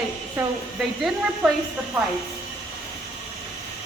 So they didn't replace the pipes.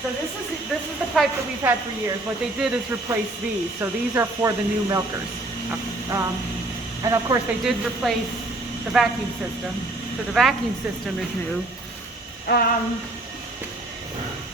So this is the pipe that we've had for years. What they did is replace these. So these are for the new milkers. And of course they did replace the vacuum system. So the vacuum system is new.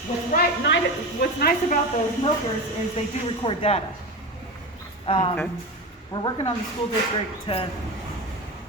What's nice about those milkers is they do record data. Okay. We're working on the school district to,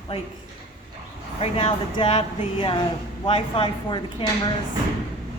like, right now the Wi-Fi for the cameras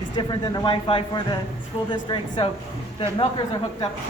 is different than the Wi-Fi for the school district. So the milkers are hooked up to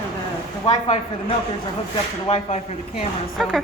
the Wi-Fi for the milkers are hooked up to the Wi-Fi for the cameras. So Okay.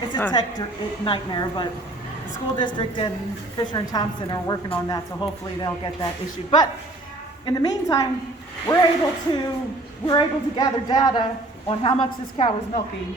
it's a tech nightmare, but the school district and Fisher and Thompson are working on that. So hopefully they'll get that issued. But in the meantime, we're able to gather data on how much this cow is milking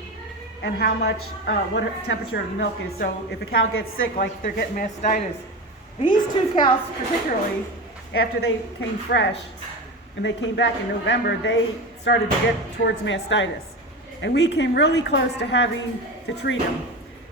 and how much, what her temperature of the milk is. So if a cow gets sick, like they're getting mastitis, these two cows particularly, after they came fresh and they came back in November, they started to get towards mastitis. And we came really close to having to treat them.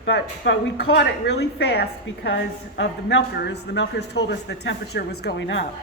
But we caught it really fast because of the milkers. The milkers told us the temperature was going up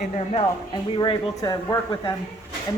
in their milk, and we were able to work with them and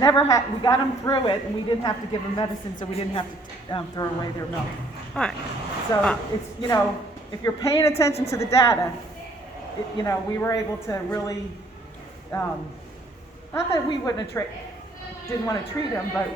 we got them through it, and we didn't have to give them medicine, so we didn't have to throw away their milk. All right. So it's, if you're paying attention to the data, we were able to really, not that we didn't want to treat them, but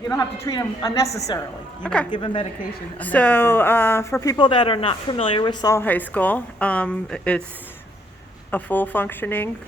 you don't have to treat them unnecessarily. Give them medication unnecessarily. So for people that are not familiar with Saul High School, it's a full functioning.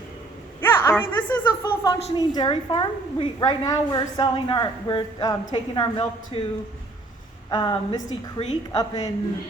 Yeah, this is a full functioning dairy farm. Right now we're taking our milk to Misty Creek up in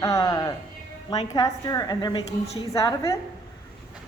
Lancaster, and they're making cheese out of it.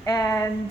And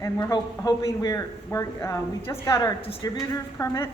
we're hoping we just got our distributor permit,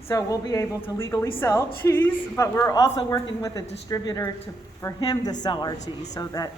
so we'll be able to legally sell cheese. But we're also working with a distributor for him to sell our cheese, so that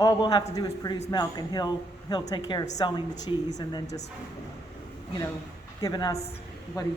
all we'll have to do is produce milk, and he'll take care of selling the cheese, and then just giving us what he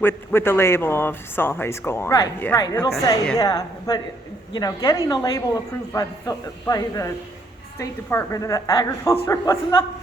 with the label of Saul High School on right, it. Yeah. Right. It'll Okay. say but getting a label approved by the State Department of Agriculture was not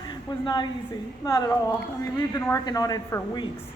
easy, not at all. We've been working on it for weeks.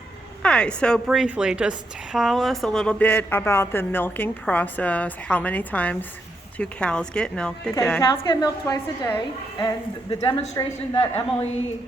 All right, so briefly, just tell us a little bit about the milking process. How many times do cows get milked a day? Cows get milked twice a day, and the demonstration that Emily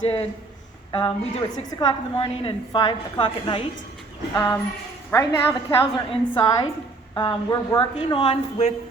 did, we do at 6 o'clock in the morning and 5 o'clock at night. Right now, the cows are inside. We're working on, with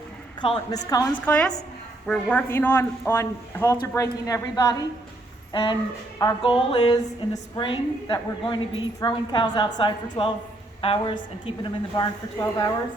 Miss Cullen's class, we're working on halter breaking everybody. And our goal is in the spring that we're going to be throwing cows outside for 12 hours and keeping them in the barn for 12 hours.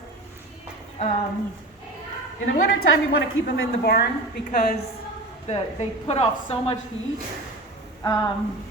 In the wintertime, you want to keep them in the barn because they put off so much heat.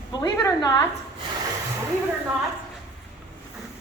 Believe it or not,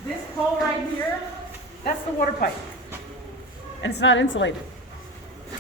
this pole right here, that's the water pipe. And it's not insulated.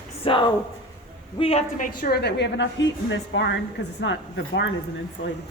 So we have to make sure that we have enough heat in this barn, because the barn isn't insulated,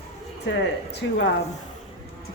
to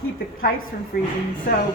keep the pipes from freezing. So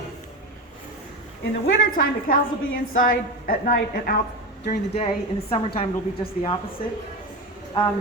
in the wintertime, the cows will be inside at night and out during the day. In the summertime, it'll be just the opposite.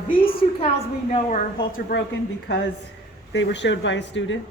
These two cows we know are halter broken because they were showed by a student.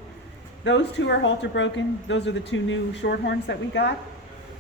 Those two are halter broken. Those are the two new shorthorns that we got.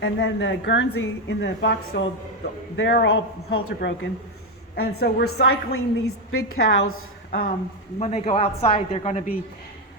And then the Guernsey in the box stall, they're all halter broken. And so we're cycling these big cows. When they go outside, they're going to be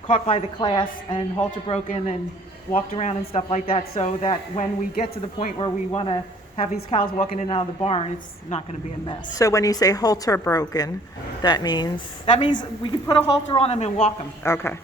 caught by the class and halter broken and walked around and stuff like that, so that when we get to the point where we want to have these cows walking in and out of the barn, it's not going to be a mess. So when you say halter broken, that means? That means we can put a halter on them and walk them. Okay.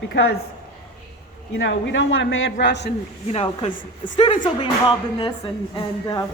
Because, we don't want a mad rush, and, because the students will be involved in this, and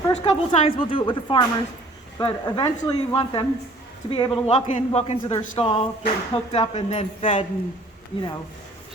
first couple of times we'll do it with the farmers, but eventually we want them to be able to walk into their stall, get hooked up, and then fed, and,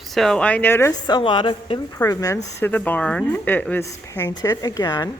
So I noticed a lot of improvements to the barn. Mm-hmm. It was painted again.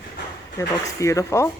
It looks beautiful.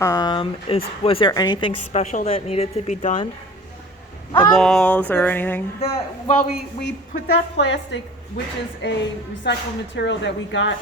Yeah. Was there anything special that needed to be done? The walls or anything? We put that plastic, which is a recycled material that we got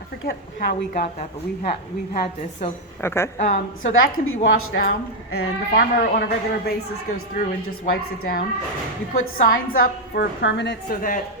I forget how we got that, but we've had this. So Okay. so that can be washed down, and the farmer on a regular basis goes through and just wipes it down. You put signs up for permanent so that,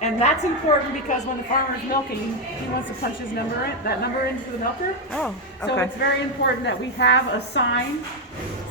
and that's important because when the farmer is milking, he wants to punch his that number into the milker. Oh, So okay. it's very important that we have a sign.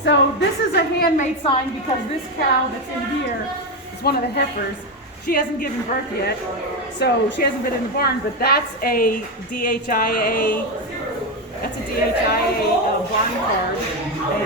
So this is a handmade sign because this cow that's in here is one of the heifers. She hasn't given birth yet, so she hasn't been in the barn, but that's a DHIA, barn card, and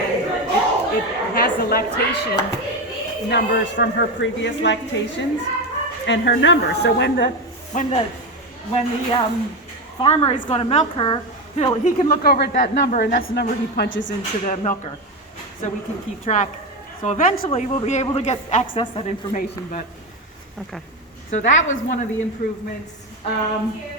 it has the lactation numbers from her previous lactations and her number. So when the farmer is going to milk her, he can look over at that number, and that's the number he punches into the milker, so we can keep track. So eventually we'll be able to access that information, but. Okay. So that was one of the improvements.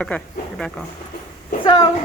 Okay. You're back on. So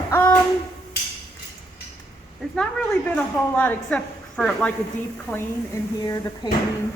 there's not really been a whole lot except for like a deep clean in here, the painting,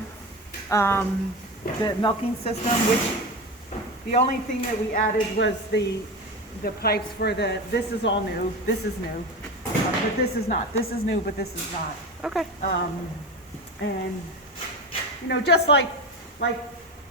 the milking system, which the only thing that we added was the pipes for this is all new, this is new, but this is not. This is new, but this is not. Okay. And just like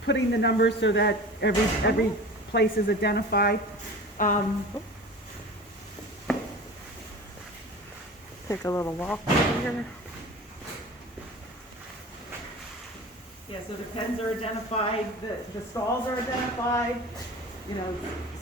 putting the numbers so that every place is identified. Take a little walk here. Yeah, so the pens are identified, the stalls are identified,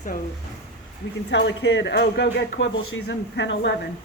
so we can tell a kid, oh, go get Quibble, she's in pen 11.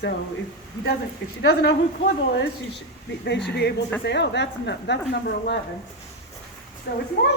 So if she doesn't know who Quibble is, they should be able to say, oh, that's number 11. So it's more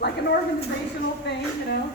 like an organizational thing,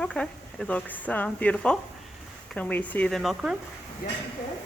Okay. It looks beautiful. Can we see the milk room? Yes, you can.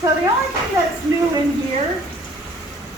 So the only thing that's new in here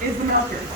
is the milkers.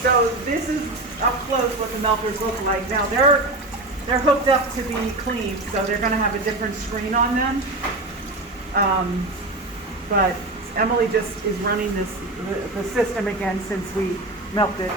So this is up close what the milkers look like. Now they're hooked up to be cleaned, so they're going to have a different screen on them. But Emily just is running the system again since we milked it.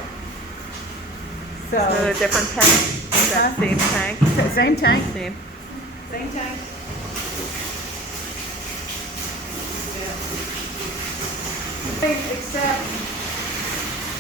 So A different tank. Is that same tank? Same tank. Same. Same tank.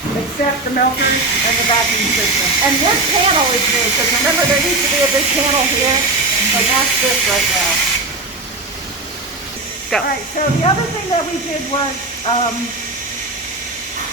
Except the milkers and the vacuum system. And this panel is new, because remember there used to be a big panel here, but that's this right now. Go. All right, so the other thing that we did was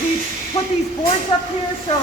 we put these boards up here, so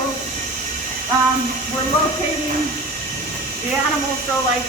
we're locating the animals. So like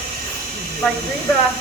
Reba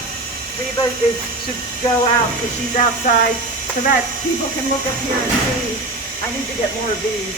should go out because she's outside, so that people can look up here and see. I need to get more of these,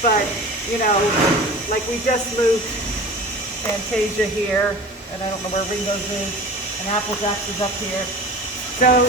but like we just moved Fantasia here, and I don't know where Ringo's is, and Applejack's is up here. So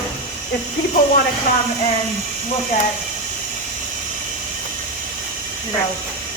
if people want to come and look at,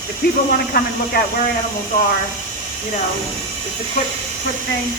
if people want to come and look at where animals are, it's a quick thing.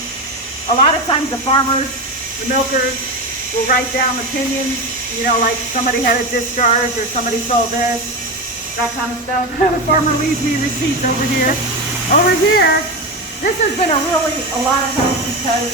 A lot of times the farmers, the milkers, will write down opinions, like somebody had a discharge or somebody sold this, that kind of stuff. The farmer leaves me receipts over here. Over here, this has been a lot of help because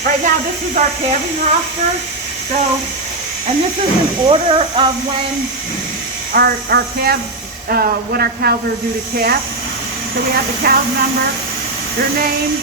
right now this is our calving roster. So, and this is an order of when our cows are due to calf. So we have the cow's number, their name,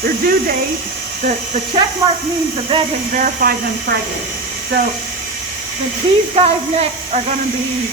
their due date. The check mark means the vet has verified them pregnant. So these guys next are going to be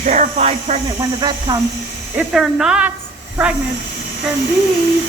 verified pregnant when the vet comes. If they're not pregnant, then these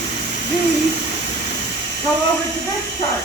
go over to this chart.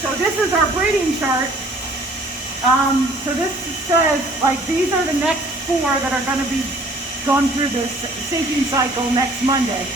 So this is our breeding chart. So this says, these are the next 4 that are going to be going through this sinking cycle next Monday.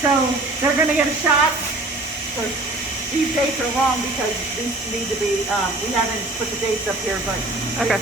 So they're going to get a shot. So these dates are wrong because these need to be, we haven't put the dates up here, but, Okay.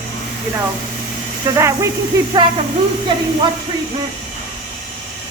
So that we can keep track of who's getting what treatment.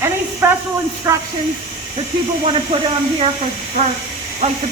Any special instructions that people want to put on here for like the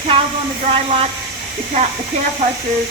cows on the dry lot, the calf hutches,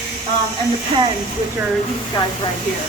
and the pens, which are these guys right here.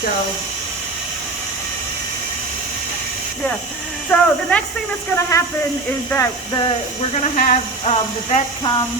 So, yeah. So the next thing that's going to happen is that we're going to have the vet come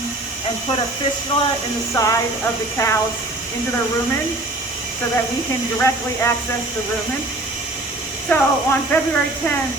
and put a fistula in the side of the cows into their rumen so that we can directly access the rumen. So on February 10th,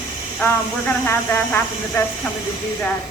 we're going to have that happen. The vet's coming to do that.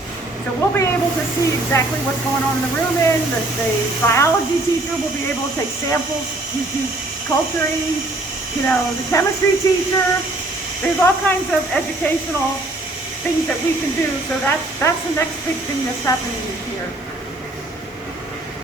So we'll be able to see exactly what's going on in the rumen. The biology teacher will be able to take samples to do culturing. You know, the chemistry teacher. There's all kinds of educational things that we can do. So that's the next big thing that's happening here.